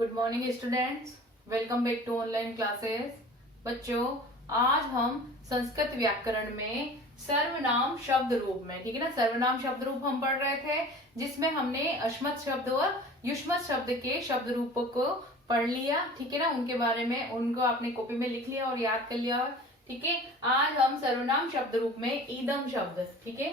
Good morning students, welcome back to online classes. बच्चों, आज हम संस्कृत व्याकरण में सर्वनाम शब्द रूप में, ठीक है ना, सर्वनाम शब्द रूप हम पढ़ रहे थे, जिसमें हमने अश्मत शब्द और युष्मत शब्द के शब्द रूपों को पढ़ लिया, ठीक है ना। उनके बारे में उनको आपने कॉपी में लिख लिया और याद कर लिया, ठीक है। आज हम सर्वनाम शब्द रूप में ईदम शब्द, ठीक है,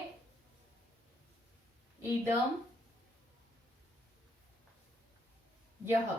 ईदम, यह,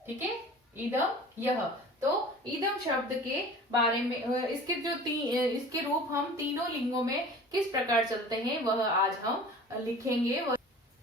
ठीक है, ईदम यह। तो ईदम शब्द के बारे में इसके जो इसके रूप हम तीनों लिंगों में किस प्रकार चलते हैं वह आज हम लिखेंगे।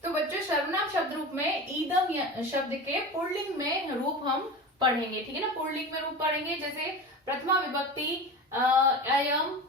तो बच्चों, सर्वनाम शब्द रूप में ईदम शब्द के पुल्लिंग में रूप हम पढ़ेंगे, ठीक है ना। पुल्लिंग में रूप पढ़ेंगे, जैसे प्रथमा विभक्ति अयम,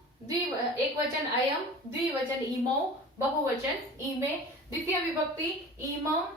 एक वचन अयम, द्विवचन इमौ, बहुवचन इमे, द्वितीय विभक्ति इमम,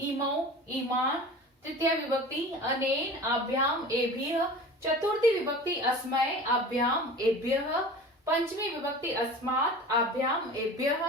इमौ, इमान, तृतीय विभक्ति अनेन, आभ्याम, एभिः, चतुर्थी विभक्ति अस्मै, आभ्याम, एभ्यः, पंचमी विभक्ति अस्मात्, आभ्याम, एभ्यः,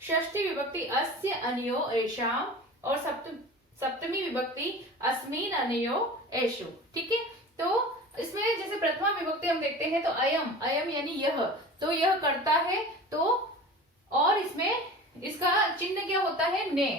षष्ठी विभक्ति अस्य, अनयो, एषाम्, और सप्तमी विभक्ति अस्मिन्, अनयो, एषु, ठीक है। तो इसमें जैसे प्रथमा विभक्ति हम देखते हैं तो अयम, अयम यानी यह, तो यह करता है, तो और इसमें इसका चिन्ह क्या होता है, ने,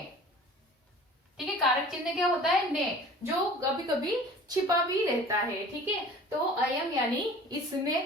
ठीक है, कारक चिन्ह क्या होता है, ने, जो कभी कभी छिपा भी रहता है, ठीक है। तो अयम यानी इसने,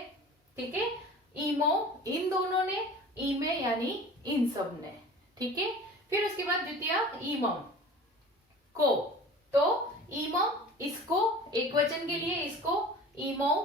ठीक है, इमो इन दोनों ने, इमे यानी इन सब ने, ठीक है। फिर उसके बाद द्वितीय इमम को, तो इमम इसको, एक वचन के लिए इसको, इमो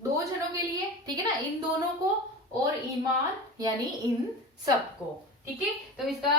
दो जनों के लिए, ठीक है ना, इन दोनों को, और ईमान यानी इन सबको, ठीक है। तो इसका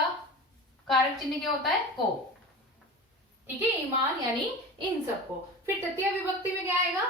कारक चिन्ह क्या होता है, को, ठीक है, ईमान यानी इन सबको। फिर तृतीय विभक्ति में क्या आएगा,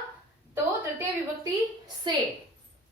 तो तृतीय विभक्ति से,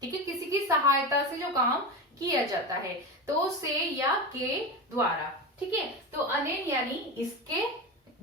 ठीक है, किसी की सहायता से जो काम किया जाता है, तो से या के द्वारा, ठीक है। तो अनेन यानी इसके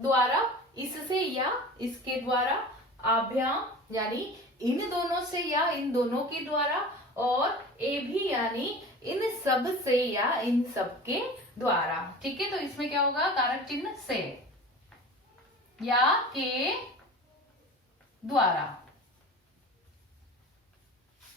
द्वारा, इससे या इसके द्वारा, आभ्याम यानी इन दोनों से या इन दोनों के द्वारा, और ए भी यानी इन सब से या इन सब के द्वारा, ठीक है। तो इसमें क्या होगा, कारक चिन्ह से या के द्वारा,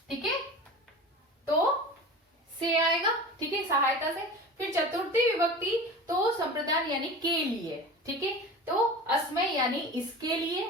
ठीक है, तो से आएगा, ठीक है, सहायता से। फिर चतुर्थी विभक्ति तो संप्रदान यानी के लिए, ठीक है, तो अस्मय यानी इसके लिए,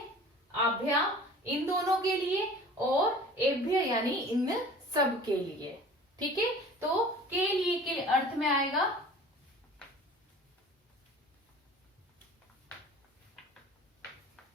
आभ्याम इन दोनों के लिए, और एभ्य यानी इन सब के लिए, ठीक है। तो के लिए के अर्थ में आएगा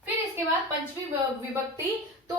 फिर इसके बाद पंचमी विभक्ति तो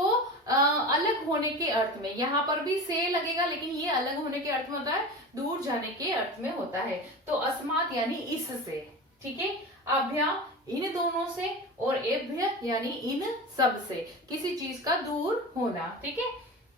अलग होने के अर्थ में, यहाँ पर भी से लगेगा, लेकिन ये अलग होने के अर्थ में होता है, दूर जाने के अर्थ में होता है। तो अस्मात् यानी इससे, ठीक है, आभ्याम इन दोनों से, और एभ्य यानी इन सब से, किसी चीज का दूर होना, ठीक है।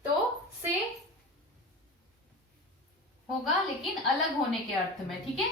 तो से होगा लेकिन अलग होने के अर्थ में, ठीक है।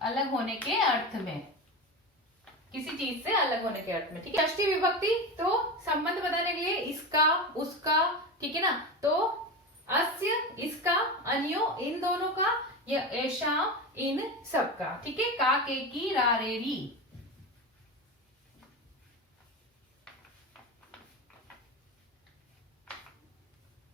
अलग होने के अर्थ में, किसी चीज से अलग होने के अर्थ में, ठीक है। षष्ठी विभक्ति तो संबंध बताने के लिए इसका, उसका, ठीक है ना, तो अस्य इसका, अन्यो इन दोनों का, या ऐशा इन सबका, ठीक है। का, के, की, रा, रे, री,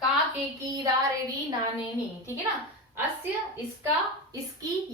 का, के, की, रा, रे, री, ना, ने, नी, ठीक है ना। अस्य इसका, इसकी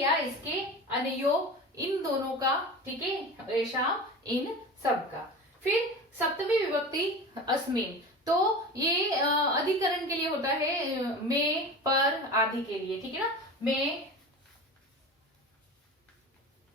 या इसके, अनयो इन दोनों का, ठीक है, ऐशा इन सबका। फिर सप्तमी विभक्ति अस्मिन, तो ये अधिकरण के लिए होता है, में, पर आदि के लिए, ठीक है ना, में,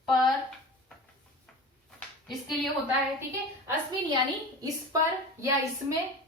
पर इसके लिए होता है, ठीक है। अस्मिन यानी इस पर या इसमें,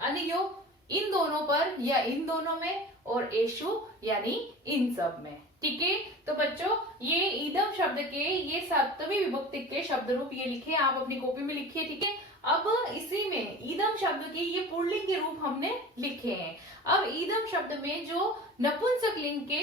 अनयो इन दोनों पर या इन दोनों में, और एशु यानी इन सब में, ठीक है। तो बच्चों, ये ईदम शब्द के ये सप्तमी विभक्ति के शब्द रूप ये लिखे, आप अपनी कॉपी में लिखिए, ठीक है। अब इसी में ईदम शब्द के ये पुल्लिंग के रूप हमने लिखे हैं। अब ईदम शब्द में जो नपुंसक लिंग के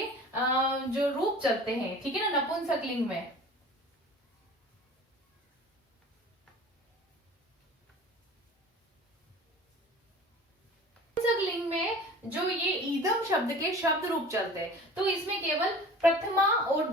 जो रूप चलते हैं, ठीक है ना, नपुंसक लिंग में नपुंसक लिंग में जो ये ईदम शब्द के शब्द रूप चलते हैं, तो इसमें केवल प्रथमा और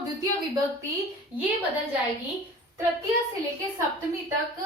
द्वितीय विभक्ति ये बदल जाएगी। तृतीय से लेके सप्तमी तक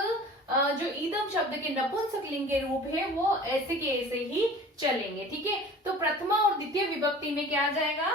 जो ईदम शब्द के नपुंसक लिंग के रूप है वो ऐसे के ऐसे ही चलेंगे। ठीक है, तो प्रथमा और द्वितीय विभक्ति में क्या आ जाएगा,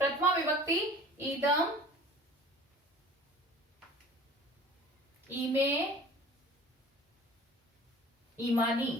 प्रथमा विभक्ति ईदम, ईमे, ईमानी,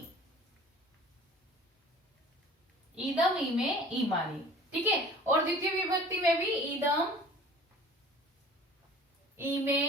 ईदम, ईमे, ईमानी। ठीक है, और द्वितीय विभक्ति में भी ईदम, ईमे,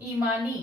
ईमानी,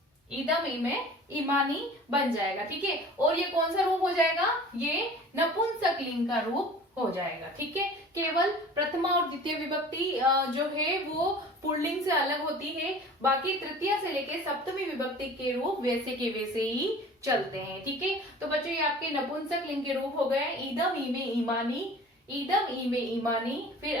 ईदम, ईमे, ईमानी बन जाएगा। ठीक है, और ये कौन सा रूप हो जाएगा, ये नपुंसक लिंग का रूप हो जाएगा। ठीक है, केवल प्रथमा और द्वितीय विभक्ति जो है वो पुल्लिंग से अलग होती है, बाकी तृतीय से लेके सप्तमी विभक्ति के रूप वैसे के वैसे ही चलते हैं। ठीक है, तो बच्चों ये आपके नपुंसक लिंग के रूप हो गए, ईदम, ईमे, ईमानी, ईदम, ईमे, ईमानी, फिर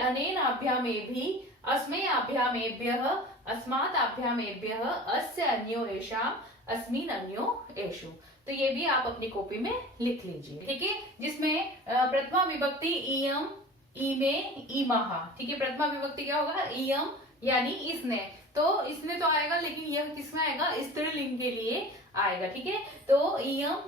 अनेन आभ्यामेभि, अस्मैयाभ्यामेभ्यः, अस्मादाभ्यामेभ्यः, अस्य अन्यो एषाम्, अस्मिन् अन्यो एषु। तो ये भी आप अपनी कॉपी में लिख लीजिए। ठीक है, जिसमें प्रथमा विभक्ति इयम, ईमे, ईमाह। ठीक है, प्रथमा विभक्ति क्या होगा, इयम यानी इसने, तो इसने तो आएगा, लेकिन यह किसमें आएगा, स्त्रीलिंग के लिए आएगा। ठीक है, तो इयम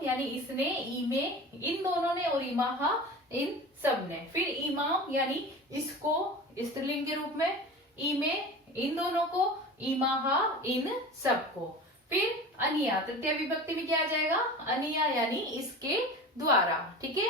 यानी इसने, ईमे इन दोनों ने, और ईमाह इन सब ने। फिर ईमाम यानी इसको स्त्रीलिंग के रूप में, ईमे इन दोनों को, ईमाहा इन सबको। फिर अनिया तृतीय विभक्ति में क्या आ जाएगा, अनिया यानी इसके द्वारा। ठीक है,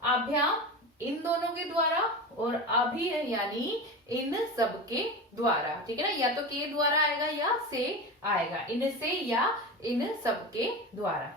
आभ्याम इन दोनों के द्वारा, और अभि यानी इन सबके द्वारा। ठीक है ना, या तो के द्वारा आएगा या से आएगा, इनसे या इन सबके द्वारा।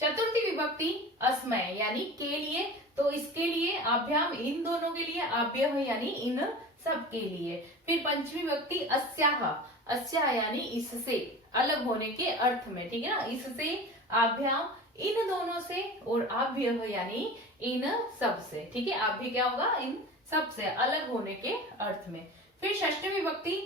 चतुर्थी विभक्ति अस्मय यानी के लिए, तो इसके लिए, आभ्याम इन दोनों के लिए, आभ्य यानी इन सब के लिए। फिर पंचमी विभक्ति अस्याह, अस्या यानी इससे, अलग होने के अर्थ में। ठीक है ना, इससे, आभ्याम इन दोनों से, और आभ्य यानी इन सब से। ठीक है, आभ्य क्या होगा, इन सब से, अलग होने के अर्थ में। फिर षष्ठी विभक्ति,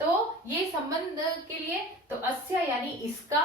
तो ये संबंध के लिए, तो अस्या यानी इसका,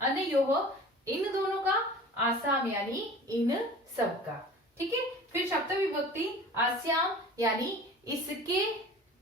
अनयोः इन दोनों का, आसाम यानी इन सब का। ठीक है, फिर सप्तमी विभक्ति आस्याम यानी इसके।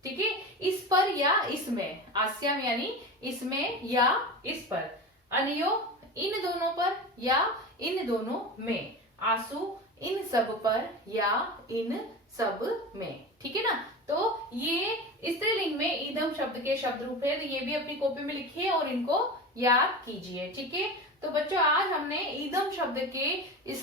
ठीक है, इस पर या इसमें, आस्याम यानी इसमें या इस पर, अनयो इन दोनों पर या इन दोनों में, आसु इन सब पर या इन सब में। ठीक है ना, तो ये स्त्रीलिंग में ईदम शब्द के शब्द रूप है, तो ये भी अपनी कॉपी में लिखिए और इनको याद कीजिए। ठीक है, तो बच्चों आज हमने ईदम शब्द के इस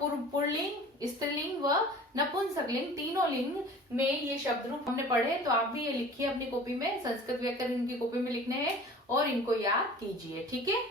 पुल्लिंग, स्त्रीलिंग व नपुंसकलिंग तीनों लिंग में ये शब्द रूप हमने पढ़े, तो आप भी ये लिखिए अपनी कॉपी में, संस्कृत व्याकरण की कॉपी में लिखने हैं और इनको याद कीजिए। ठीक है।